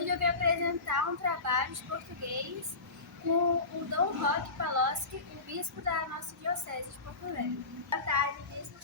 Hoje eu vim apresentar um trabalho de português com o Dom Roque Palocci, o bispo da nossa diocese de Porto Velho. Boa tarde, bispo.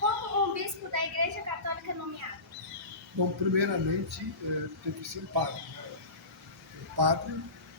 Como um bispo da Igreja Católica é nomeado? Bom, primeiramente, tem que ser um padre. Um padre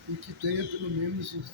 e que tenha pelo menos uns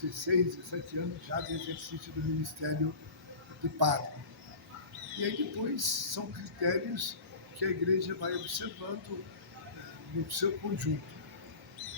16, 17 anos já de exercício do ministério de padre. E aí depois são critérios que a igreja vai observando no seu conjunto.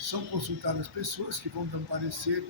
São consultadas pessoas que vão dar um parecer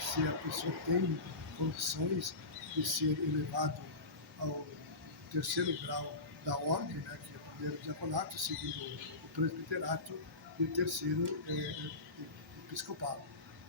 se a pessoa tem condições de ser elevado ao terceiro grau da ordem, né, que é o primeiro diaconato, segundo o presbiterato, e o terceiro episcopado.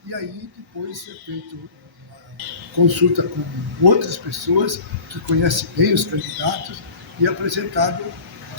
E aí depois é feito uma consulta com outras pessoas que conhecem bem os candidatos e é apresentado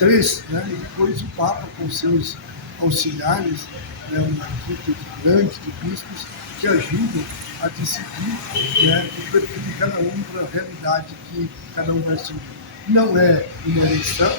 3, né, e depois o Papa com seus auxiliares, né, uma equipe grande de bispos que ajudam a decidir, né, o perfil de cada um para a realidade que cada um vai assumir. Não é uma eleição,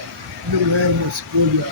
não é uma escolha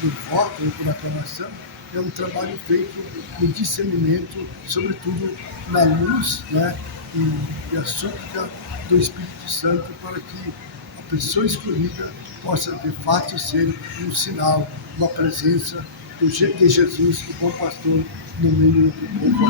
por voto ou por aclamação, é um trabalho feito no discernimento, sobretudo na luz, né, e a súplica do Espírito Santo para que a pessoa escolhida possa de fato ser um sinal, uma presença de Jesus, o bom pastor, no meio do povo.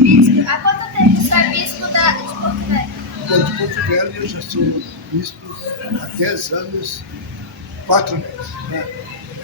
Bispo, há quanto tempo você é bispo de Porto Velho? Bom, de Porto Velho eu já sou bispo há 10 anos, 4 meses. Né?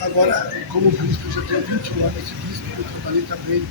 Agora, como bispo, eu já tenho 21 anos de bispo, eu trabalhei também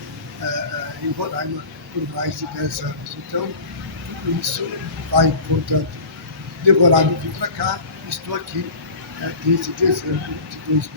em Roraima por mais de 10 anos. Então, tudo isso vai contando. De Roraima vim para cá, estou aqui desde dezembro de 2015.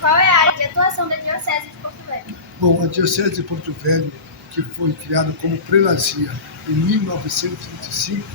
Qual é a área de atuação da Diocese de Porto Velho? Bom, a Diocese de Porto Velho, que foi criada como prelazia em 1925,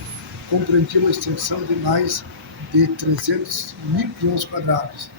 compreendia uma extensão de mais de 300 mil quilômetros quadrados,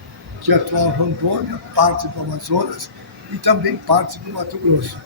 que atuava em Rondônia, parte do Amazonas e também parte do Mato Grosso.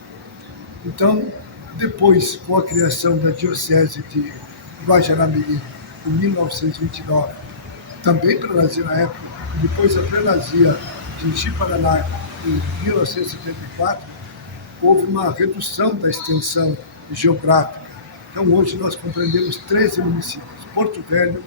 Então, depois, com a criação da Diocese de Guajará-Mirim, em 1929, também prelazia na época, depois a prelazia de Ji-Paraná, em 1974, houve uma redução da extensão geográfica. Então, hoje nós compreendemos 13 municípios: Porto Velho,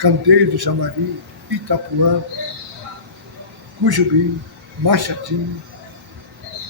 Candeeiro do Jamari, Itapuã, Cujubim, Machatim,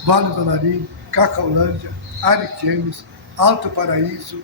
Vale do Anari, Cacaulândia, Ariquemes, Alto Paraíso,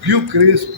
Rio Crespo,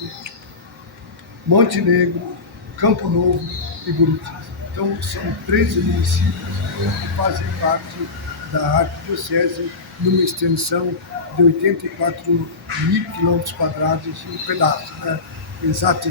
Monte Negro, Campo Novo e Buritis. Então, são 13 municípios que fazem parte da arquidiocese numa extensão de 84 mil quilômetros quadrados e um pedaço, né? Exato,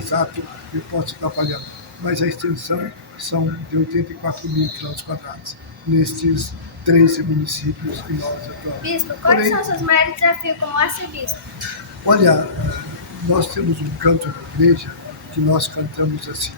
eu posso estar falhando, mas a extensão são de 84 mil quilômetros quadrados, nestes 13 municípios que nós atuamos. Bispo, quais são os seus maiores desafios como arcebispo? Olha, nós temos um canto na igreja que nós cantamos assim: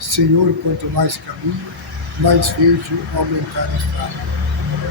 Senhor, quanto mais caminho, mais vejo aumentar a estrada.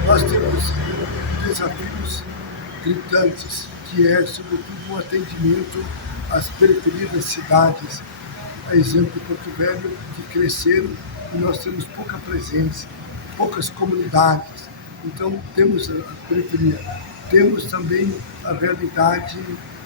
Nós temos desafios gritantes, que é, sobretudo, um atendimento às periferias das cidades. A exemplo de Porto Velho, que cresceram e nós temos pouca presença, poucas comunidades. Então, temos a periferia. Temos também a realidade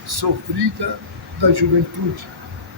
sofrida da juventude,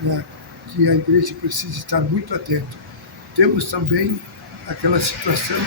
né, que a igreja precisa estar muito atenta. Temos também aquela situação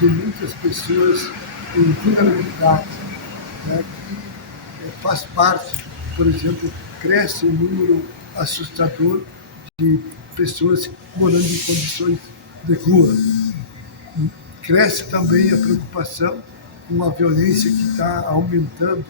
de muitas pessoas em vulnerabilidade, né, que faz parte, por exemplo, cresce o número assustador de pessoas morando em condições de rua. Cresce também a preocupação com a violência que está aumentando,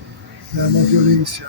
né, uma violência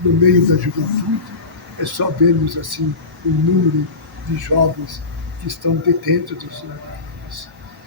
no meio da juventude. É só vermos assim o número de jovens que estão detentos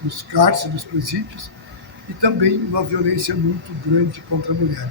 nos cárceres, nos presídios, e também uma violência muito grande contra a mulher.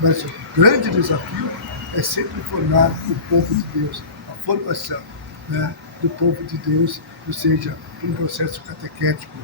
Mas o grande desafio é sempre formar o povo de Deus, a formação, né, do povo de Deus, ou seja, por um processo catequético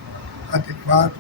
adequado,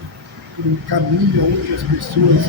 por um caminho onde as pessoas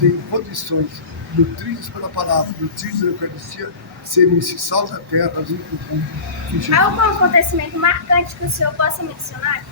têm condições, nutridas pela palavra, nutridas pela Eucaristia, serem esse sal da terra, luz do mundo. Há algum acontecimento marcante que o senhor possa mencionar?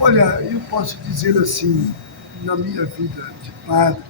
Olha, eu posso dizer assim, na minha vida de padre,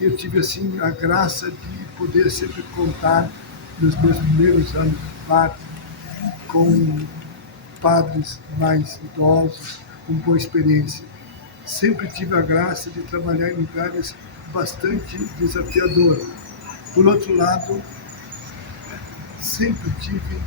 eu tive assim a graça de poder sempre contar nos meus primeiros anos de padre com padres mais idosos, com boa experiência. Sempre tive a graça de trabalhar em lugares bastante desafiadores. Por outro lado, sempre tive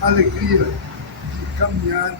a alegria de caminhar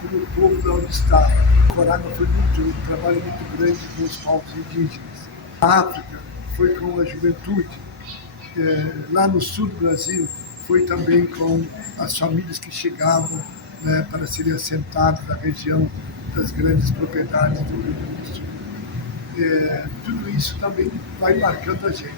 com o povo da onde estava. Nicarágua foi um trabalho muito grande com os povos indígenas. A África foi com a juventude. Lá no sul do Brasil foi também com as famílias que chegavam, né, para serem assentadas na região das grandes propriedades do Rio Grande do Sul. Tudo isso também vai marcando a gente.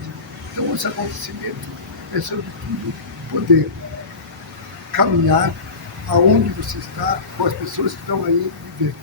Então, esse acontecimento é, sobretudo, poder caminhar aonde você está, com as pessoas que estão aí vivendo.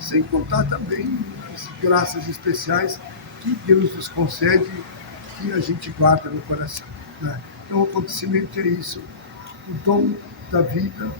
Sem contar também as graças especiais que Deus nos concede, que a gente guarda no coração, né? Então, o acontecimento é isso, o dom da vida,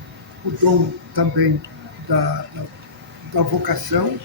o dom também da vocação,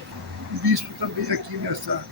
o bispo também aqui nessa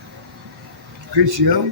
região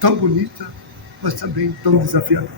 tão bonita, mas também tão desafiadora.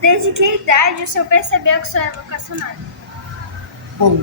Desde que idade o senhor percebeu que o senhor era vocacionado? Bom,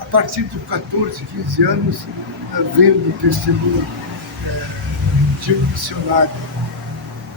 a partir dos 14, 15 anos, vendo o testemunho de um missionário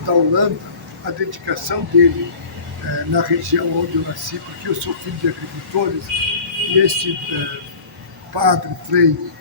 da Holanda, a dedicação dele na região onde eu nasci, porque eu sou filho de agricultores, e este padre Frei,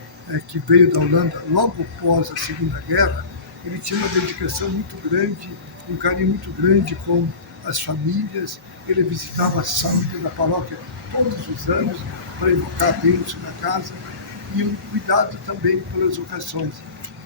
que veio da Holanda logo após a Segunda Guerra, ele tinha uma dedicação muito grande, um carinho muito grande com as famílias. Ele visitava as famílias da paróquia todos os anos para invocar a bênção na casa e um cuidado também pelas vocações.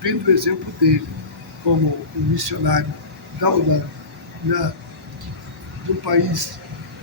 Vendo o exemplo dele como um missionário da Holanda, de um país,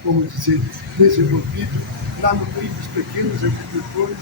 vamos dizer, desenvolvido, lá no meio dos pequenos agricultores,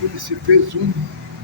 ele se fez um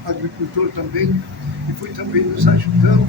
agricultor também e foi também nos ajudando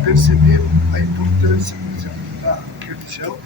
a perceber a importância, por exemplo, da religião,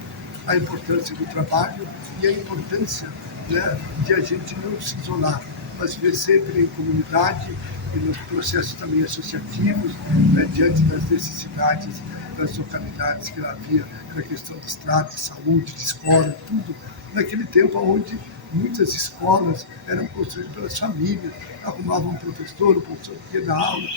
a importância do trabalho e a importância, né, de a gente não se isolar, mas viver sempre em comunidade e nos processos também associativos, né, diante das necessidades das localidades que havia, na questão de estrada, de saúde, de escola, tudo. Naquele tempo onde muitas escolas eram construídas pelas famílias, arrumavam um professor, o professor ia dar aula,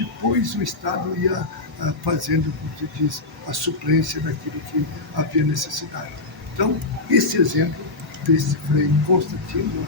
depois o Estado ia fazendo, como se diz, a suplência daquilo que havia necessidade. Então, esse exemplo desse Frei Constantino,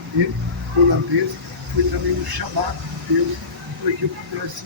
holandês, foi também um chamado de Deus para que eu pudesse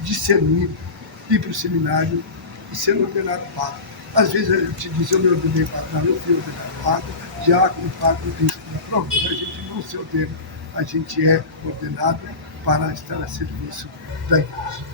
discernir, ir para o seminário e ser ordenado padre. Às vezes a gente diz, eu me ordenei padre, não, eu fui ordenado padre, diácono, padre, bispo. Pronto, a gente não se ordena, a gente é ordenado para estar a serviço da igreja.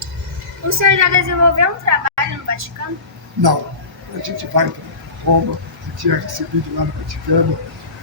O senhor já desenvolveu um trabalho no Vaticano? Não, a gente vai para Roma, a gente é recebido lá no Vaticano,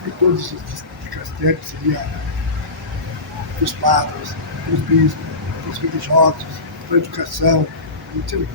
e todos os dicastérios, seria os padres, os bispos, os religiosos, a educação,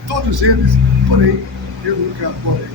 todos eles, porém, eu nunca morei.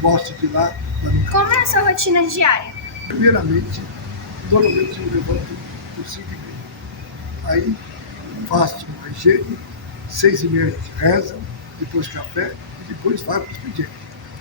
Gosto de ir lá, mas nunca. Como é a sua rotina diária? Primeiramente, normalmente eu levanto por 5h30. Aí faço uma higiene, 6h30 a gente reza, depois café e depois vai para o expediente.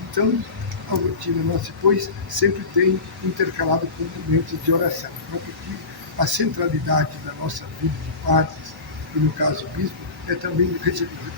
Então, a rotina nossa depois sempre tem intercalado com momentos de oração, né? Porque a centralidade da nossa vida de padres, e no caso o bispo, é também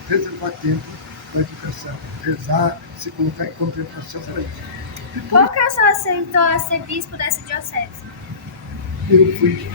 reservar tempo para a educação, rezar, se colocar em contemplação para isso. Depois, Por que o senhor aceitou a ser bispo dessa diocese? eu fui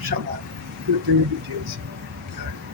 chamado, eu tenho obediência.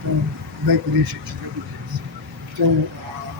Então, na igreja a gente tem obediência. Então,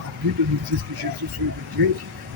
a Bíblia nos diz que Jesus foi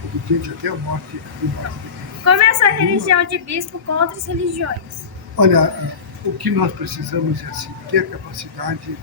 obediente até a morte do nosso Deus. Como é a sua religião de bispo com outras religiões? Olha, o que nós precisamos é assim, ter a capacidade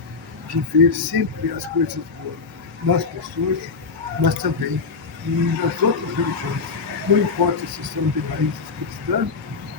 de ver sempre as coisas boas nas pessoas, mas também nas outras religiões. Não importa se são de raízes cristãs,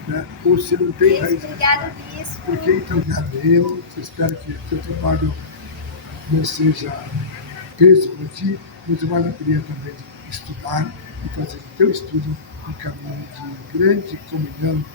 né, ou se não tem raízes cristãs. Obrigado, bispo. Porque então, eu espero que o seu trabalho não seja peso para ti, mas uma alegria também de estudar e fazer o teu estudo um caminho de grande comunhão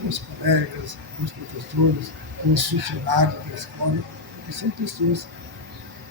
com os colegas, com os professores, com os funcionários da escola, que são pessoas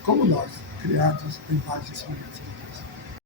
como nós, criados em imagem e semelhança de Deus.